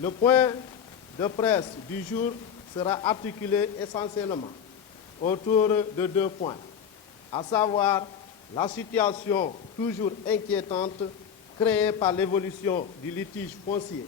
Le point de presse du jour sera articulé essentiellement autour de 2 points, à savoir la situation toujours inquiétante créée par l'évolution du litige foncier.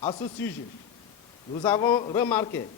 À ce sujet, nous avons remarqué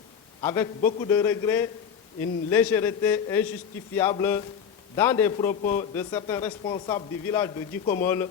avec beaucoup de regret une légèreté injustifiable dans des propos de certains responsables du village de Djikomol,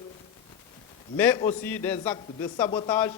mais aussi des actes de sabotage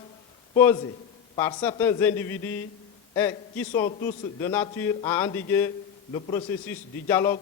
posés par certains individus et qui sont tous de nature à endiguer le processus du dialogue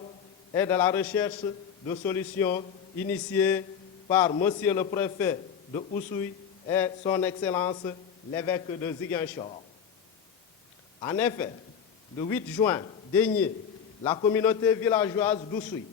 et de la recherche de solutions initiées par Monsieur le préfet de Oussouye et son Excellence l'évêque de Ziguinchor. En effet, le 8 juin dernier, la communauté villageoise d'Oussouye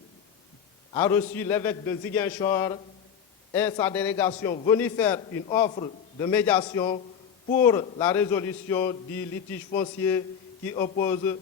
a reçu l'évêque de Ziguinchor et sa délégation venue faire une offre de médiation pour la résolution du litige foncier qui oppose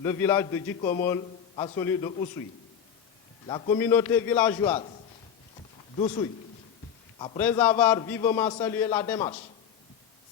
le village de Djikomol à celui de Oussouye. La communauté villageoise d'Oussouye, après avoir vivement salué la démarche,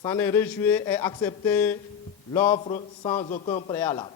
s'en est réjouie et accepté l'offre sans aucun préalable.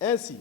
Ainsi,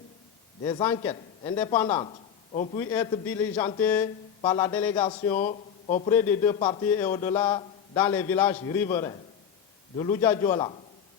des enquêtes indépendantes ont pu être diligentées par la délégation auprès des 2 parties et au-delà dans les villages riverains de Loudjadjola,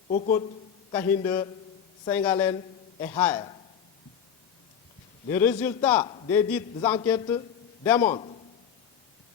Okot, Kahinde, Sengalen et Haer. Les résultats des dites enquêtes démontrent,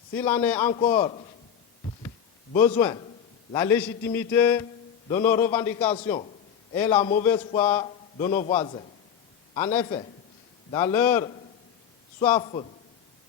s'il en est encore besoin, la légitimité de nos revendications et la mauvaise foi de nos voisins. En effet, dans leur soif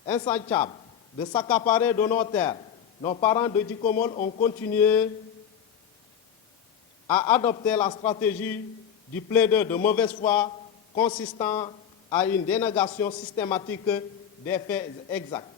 insatiable de s'accaparer de nos terres, nos parents de Djikomol ont continué à adopter la stratégie du plaideur de mauvaise foi consistant à une dénégation systématique des faits exacts.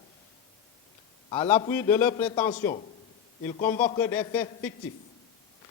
À l'appui de leurs prétentions, ils convoquent des faits fictifs,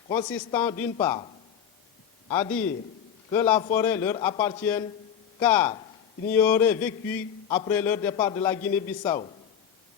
consistant d'une part à dire que la forêt leur appartient car ils y auraient vécu après leur départ de la Guinée-Bissau.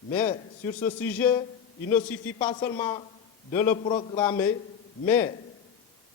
Mais sur ce sujet, il ne suffit pas seulement de le proclamer, mais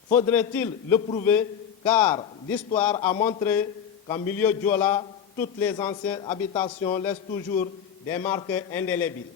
faudrait-il le prouver, car l'histoire a montré qu'en milieu Diola, toutes les anciennes habitations laissent toujours des marques indélébiles.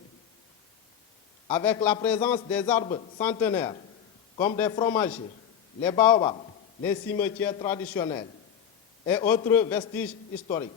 Avec la présence des arbres centenaires, comme des fromagers, les baobabs, les cimetières traditionnels et autres vestiges historiques.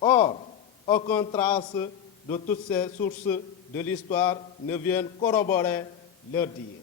Or, aucune trace de toutes ces sources de l'histoire ne viennent corroborer leur dire.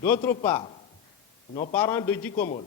D'autre part, nos parents de Djikomol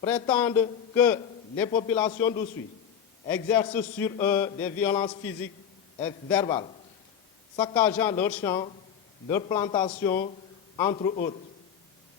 prétendent que les populations d'Oussouye exercent sur eux des violences physiques et verbales, saccageant leurs champs, leurs plantations, entre autres.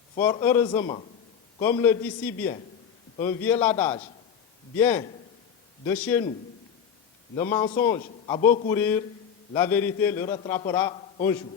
Fort heureusement, comme le dit si bien un vieux adage, bien de chez nous, le mensonge a beau courir, la vérité le rattrapera un jour.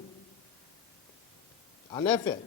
En effet,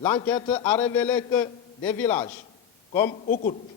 l'enquête a révélé que des villages comme Oukout,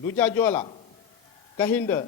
Loudjadjola, Kahinde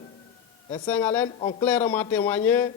et Sengalen ont clairement témoigné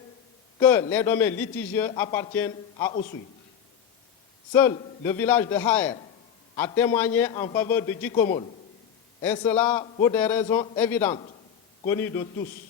que les domaines litigieux appartiennent à Oussouye. Seul le village de Haer a témoigné en faveur de Djikomol, et cela pour des raisons évidentes, connues de tous.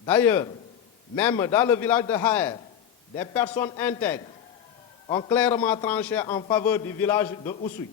D'ailleurs, même dans le village de Haer, des personnes intègres ont clairement tranché en faveur du village de Oussouye.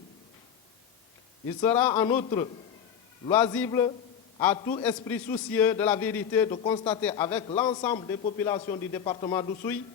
Il sera en outre loisible à tout esprit soucieux de la vérité de constater avec l'ensemble des populations du département d'Oussouye,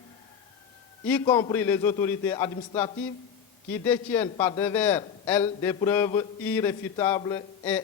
y compris les autorités administratives, qui détiennent par devers, elles, des preuves irréfutables et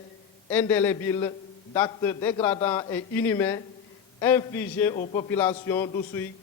indélébiles d'actes dégradants et inhumains infligés aux populations d'Oussouye,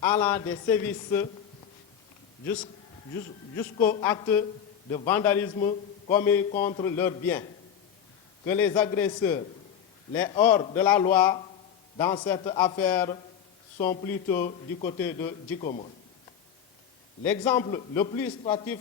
allant des sévices jusqu'aux actes de vandalisme commis contre leurs biens, que les agresseurs, les hors de la loi dans cette affaire sont plutôt du côté de Djikomol. L'exemple le plus illustratif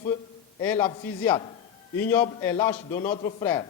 est la fusillade ignoble et lâche de notre frère,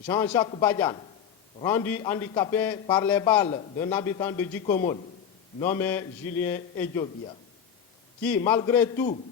Jean-Jacques Badian, rendu handicapé par les balles d'un habitant de Djikomol, nommé Julien Ediobia, qui, malgré tout,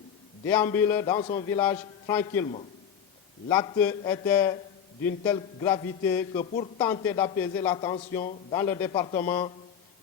déambule dans son village tranquillement. L'acte était d'une telle gravité que pour tenter d'apaiser la tension dans le département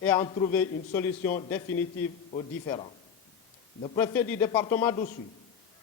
et en trouver une solution définitive aux différends, le préfet du département d'Oussouye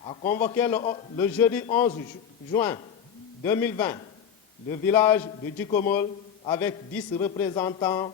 a convoqué le jeudi 11 juin 2020 le village de Djikomol avec 10 représentants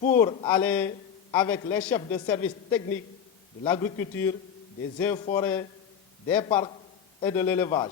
pour aller avec les chefs de services techniques de l'agriculture, des eaux et forêts, des parcs et de l'élevage,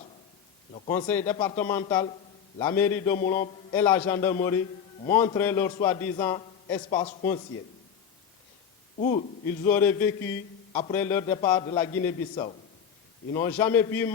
le conseil départemental, la mairie de Moulombe et la gendarmerie montrer leur soi-disant espace foncier où ils auraient vécu après leur départ de la Guinée-Bissau. Ils n'ont jamais pu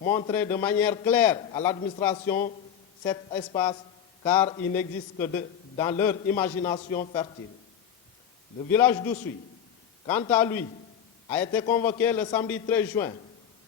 montrer de manière claire à l'administration cet espace car il n'existe que dans leur imagination fertile. Le village d'Oussouye, quant à lui, a été convoqué le samedi 13 juin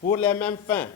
pour les mêmes fins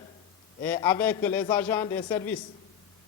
et avec les agents des services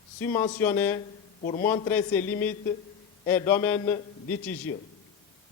subventionnés pour montrer ses limites et domaines litigieux.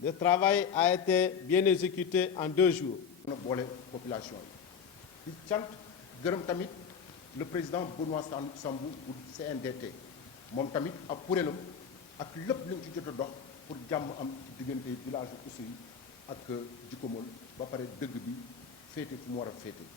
Le travail a été bien exécuté en 2 jours. na boole population yi di cant gërëm tamit le président Benoît Sambou bu CNDT moom tamit ak kuréelam ak lépp li ñu ci jot a dox pour jàmm am ci diggante village Oussouye ak Djikomol ba pare dëgg bi féete fu mu war a féete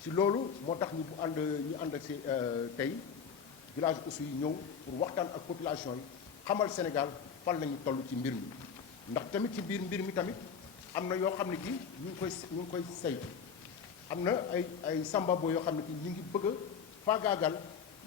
ci loolu moo tax ñu ànd ak si tey village Oussouye ñëw pour waxtaan ak population yi xamal Sénégal fan lañu toll ci mbir mi ndax tamit ci biir mbir mi tamit am na yoo xam ne ki ñu ngi koy saytu am na ay sambabo yoo xam ne ki ñu ngi bëgg a faagaagal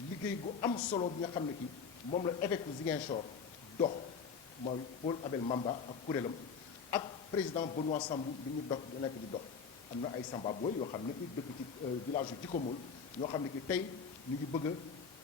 liggéey gu am solo bi nga xam ne ki moom la évêque Ziguinchor dox mooy Paul Abel Mamba ak kuréelam ak président Benoît Sambou bi ñu dox nekk di dox am na ay sambabo yoo xam ne ki dëkk ci village yu Djikomol ñoo xam ne ki tey ñu ngi bëgg a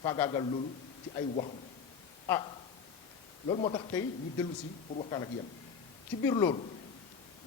faagaagal loolu ci ay wax loolu moo tax tey ñu dellu si pour waxtaan ak yéen ci biir loolu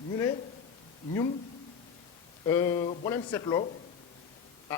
ñu ne ñun boo leen seetloo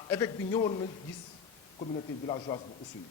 évêque bi ñëwoon na gis communauté villageoise bu Oussouye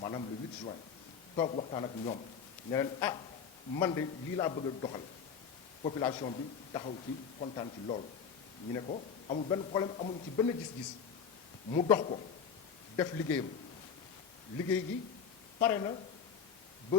maanaam le 8 juin toog waxtaan ak ñoom ne leen man de lii laa bëgg a doxal population bi taxaw ci kontaan ci loolu ñu ne ko amul benn problème amuñ ci benn gis-gis mu dox ko def liggéeyam liggéey gi pare na ba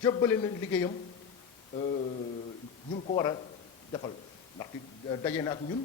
jëbbale na liggéeyam ñu ngi ko war a defal ndaxte daje na ak ñun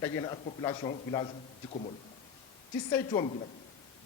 daje na ak population village Djikomol ci saytoom bi nag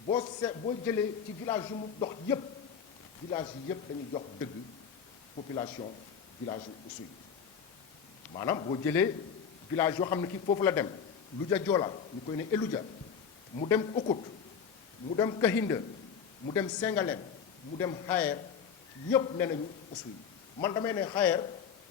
boo jëlee ci village yu mu dox yépp village yi yépp dañuy jox dëgg population village yu Oussouye maanaam boo jëlee village yoo xam ne kii foofu la dem Loudia Joola ñu koy ne Eloudia mu dem Okot mu dem Kahinda mu dem Sengalem mu dem Xayer ñëpp nee nañu Oussouye man damay ne Xayer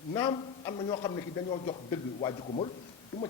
naam am na ñoo xam ne ki dañoo jox dëgg waa Djikomol du ma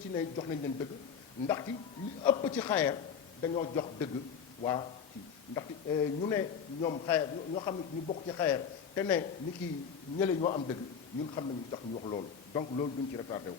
ci ne jox nañ leen dëgg ndaxte li ëpp ci Xayer dañoo jox dëgg waa kii ndaxte ñu ne ñoom Xayer ñoo xam ne ñu bokk ci Xayer te ne ni ki ñële ñoo am dëgg ñun xam nañu tax ñu wax loolu donc loolu duñ ci retardé wu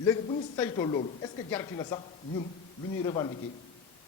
léegi bu ñu saytoo loolu est-ce que jarati na sax ñun lu ñuy revendiquer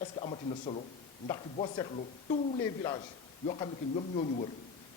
est-ce que amati na solo ndaxte boo seetloo tous les villages yoo xam ne que ñoom ñoo ñu wër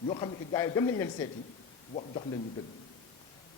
ñoo xam ne que gars yi dem nañ leen seeti wax jox leen ñu dëgg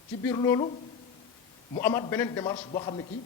ci biir loolu mu amaat beneen démarche boo xam ne kii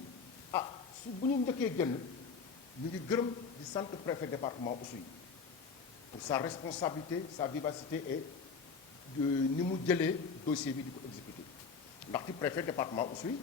su bu ñu njëkkee génn ñu ngi gërëm di sant préfet département Oussouye pour sa responsabilité sa vivacité et ni mu jëlee dossier bi di ko exécuter ndaxte préfet département Oussouye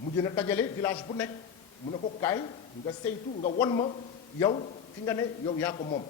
mujj na dajale village bu nekk mu ne ko kaay nga saytu nga won ma yow fi nga ne yow yaa ko moom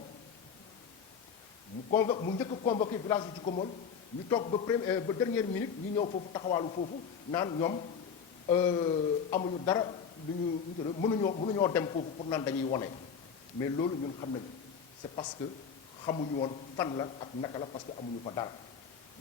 mu njëkk a convoqué village yu Djikomol ñu toog ba dernière minute ñu ñëw foofu taxawaalu foofu naan ñoom amuñu dara lu ñu mënuñoo dem foofu pour naan dañuy wone mais loolu ñun xam nañu c'est parce que xamuñu woon fan la ak naka la parce que amuñu fa dara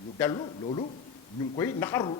ñu dellu loolu ñu ngi koy naxarlu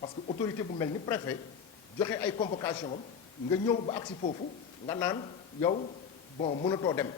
parce que autorité bu mel ni préfet joxe ay convocation am nga ñëw ba agsi foofu nga naan yow bon mënatoo dem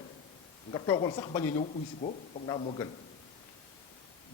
nga toogoon sax bañ a ñëw uy si ko foog naa moo gën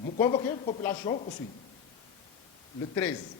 mu convoqué population Oussouye le 13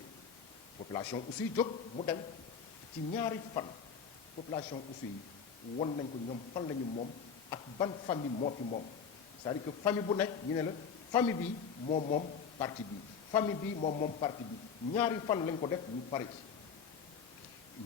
population Oussouye jóg mu dem ci ñaari fan population Oussouye won nañ ko ñoom fan lañu moom ak ban famille moo fi moom c'est-à-dire que famille bu nekk ñu ne la famille bi moom parti bi famille bi moom parti bi ñaari fan lañ ko def ñu pare ci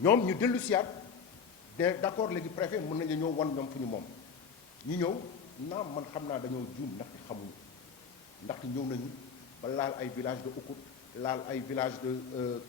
ñoom ñu dellu siyaat d'accord léegi préfet mën nañu ñëw wan ñoom fu ñu moom ñu ñëw naam man xam naa dañoo juum ndaxte xamuñu ndaxte ñëw nañu ba laal ay village de Oukout laal ay village de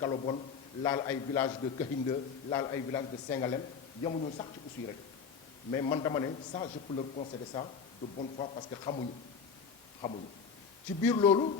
Kalobon laal ay village de Kahinda laal ay village de Sengalem yemuñu sax ci Oussouye rek mais man dama ne ça je peux leur concéder ça de bonne foi parce que xamuñu ci biir loolu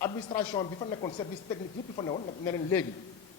administration bi fa nekkoon service technique yëpp bi fa newoon ne leen léegi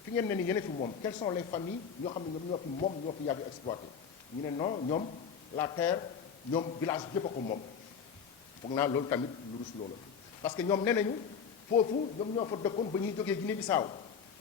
fi ngeen ne ni yéen fi moom quelles sont les familles ñoo xam ne ñoom ñoo fi moom ñoo fi yàgg exploité ñu ne non ñoom la terre ñoom village yëpp a ko moom foog naa loolu tamit lu rus loolu parce que ñoom nee nañu foofu ñoom ñoo fa dëkkoon ba ñuy jógee Guinée Bissau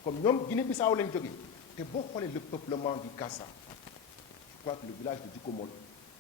comme ñoom Guinée Bissau lañ jógee te boo xoolee le peuplement du Kassa je crois que le village de Djikomol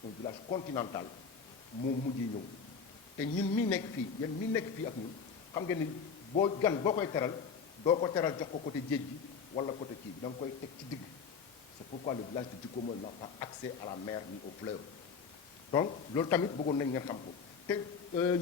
un village continental moo mujjee ñëw te ñun mi nekk fii yéen mi nekk fii ak ñun xam ngeen ni boo gan boo koy teral doo ko teral jox ko côté géej gi wala côté kii bi da nga koy teg ci digg c'est pourquoi le village de Djikomol n'a pas accès à la mer ni au fleuve donc loolu tamit bëggoon nañ ngeen xam ko te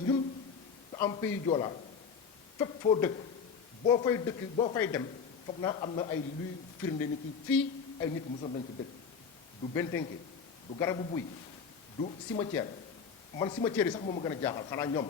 ñun en pays Joola fépp foo dëkk boo fay dem foog naa am na ay luy firnde ni ki fii ay nit mosoon nañ ko dëkk du bentenke du garabu buy du cimetière man cimetière yi sax moom ma gën a jaaxal xanaa ñoom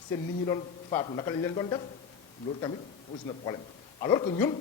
seen nit ñi doon faatu naka lañ leen doon def loolu tamit pose na problème alors que ñun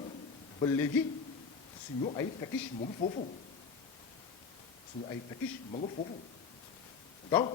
ba léegi suñu ay fétiche mu ngi foofu suñu ay fétiche mu ngi foofu donc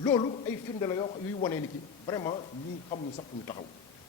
loolu ay firnde la yoo yuy wanee ni ki vraiment ñi xamuñu sax fu ñu taxaw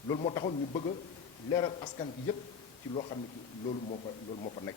loolu moo taxoon ñu bëgg a leeral askan bi yépp ci loo xam ne ki loolu moo fa nekk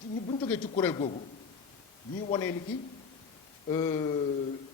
ci bu ñu jógee ci kuréel googu ñuy wanee ni ki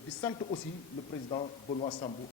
di sant aussi le président Benoît Sambou